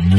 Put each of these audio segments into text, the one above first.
Welcome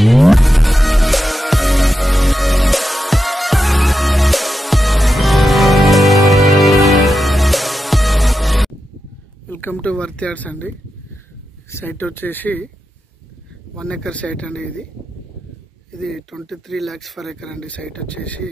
to worth yards అండి. Site వచ్చేసి 1 acre site అండి. ఇది 23 lakhs per acre అండి. సైట్ వచ్చేసి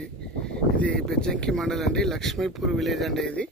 ఇది బెజ్జంకి మండల్ అండి, లక్ష్మీపూర్ విలేజ్ అండి.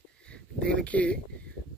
దీనికి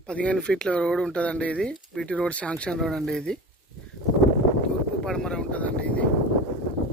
15 feet రోడ్ ఉంటుందండి. ఇది బీటీ రోడ్, శాంక్షన్ రోడ్ అండి. ఇది తూర్పు పడమర ఉంటుందండి. ఇది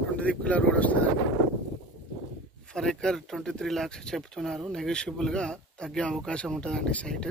2 దిక్కుల రోడ్ వస్తుందండి. పర్ ఎకర్ 23 lakhs చెప్తున్నారు. నెగోషియబుల్గా తగ్గే అవకాశం ఉంటుందండి. సైట్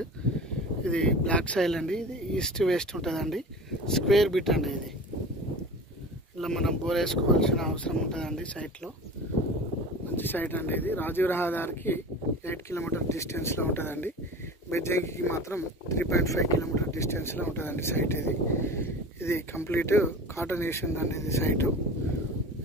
ఇది బ్లాక్ సాయిల్ అండి. ఇది ఈస్ట్ వెస్ట్ ఉంటుందండి. స్క్వేర్ బిట్ అండి. ఇది ఇలా మనం బోర్ వేసుకోవాల్సిన అవసరం ఉంటుందండి. సైట్లో మంచి సైట్ అండి. ఇది రాజీవ్ రహదారికి 8 kilometer డిస్టెన్స్లో ఉంటుందండి. బెజ్జంకి మాత్రం 3.5 kilometer డిస్టెన్స్లో ఉంటుందండి సైట్. ఇది కంప్లీట్ కాటన్ వేసి ఉందండి. ఇది సైటు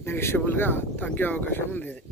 నెగోషియబుల్గా తగ్గే అవకాశం ఉంది. ఇది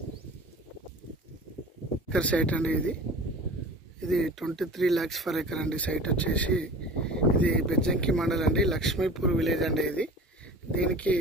ఎకర్ సైట్ అండి. ఇది 23 lakhs per acre అండి. సైట్ వచ్చేసి ఇది బెజ్జంకి మండల్ అండి, లక్ష్మీపూర్ విలేజ్ అండి. దీనికి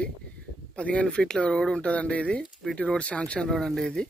15 feet రోడ్ ఉంటుందండి. ఇది బీటీ రోడ్, శాంక్షన్ రోడ్ అండి. ఇది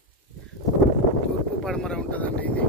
తూర్పు పడమర ఉంటుందండి. ఇది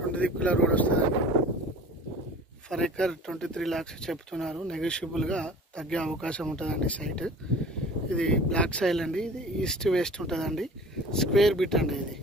2 దిక్కుల రోడ్ వస్తుందండి. పర్ ఎకర్ 23 lakhs చెప్తున్నారు. నెగోషియబుల్గా తగ్గే అవకాశం ఉంటుందండి. సైట్ ఇది బ్లాక్ సాయిల్ అండి. ఇది ఈస్ట్ వెస్ట్ ఉంటుందండి. స్క్వేర్ బిట్ అండి. ఇది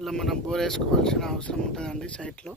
ఇలా మనం బోర్ వేసుకోవాల్సిన అవసరం ఉంటుందండి. సైట్లో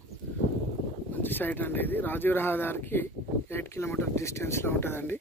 మంచి సైట్ అండి. ఇది రాజీవ్ రహదారికి 8 kilometer డిస్టెన్స్లో ఉంటుందండి.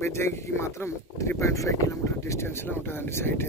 బెజ్జంకి మాత్రం 3.5 kilometer డిస్టెన్స్లో ఉంటుందండి సైట్.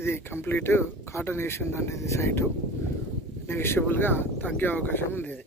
ఇది కంప్లీట్ కాటన్ వేసి ఉందండి. ఇది సైటు నెగోషియబుల్గా తగ్గే అవకాశం ఉంది. ఇది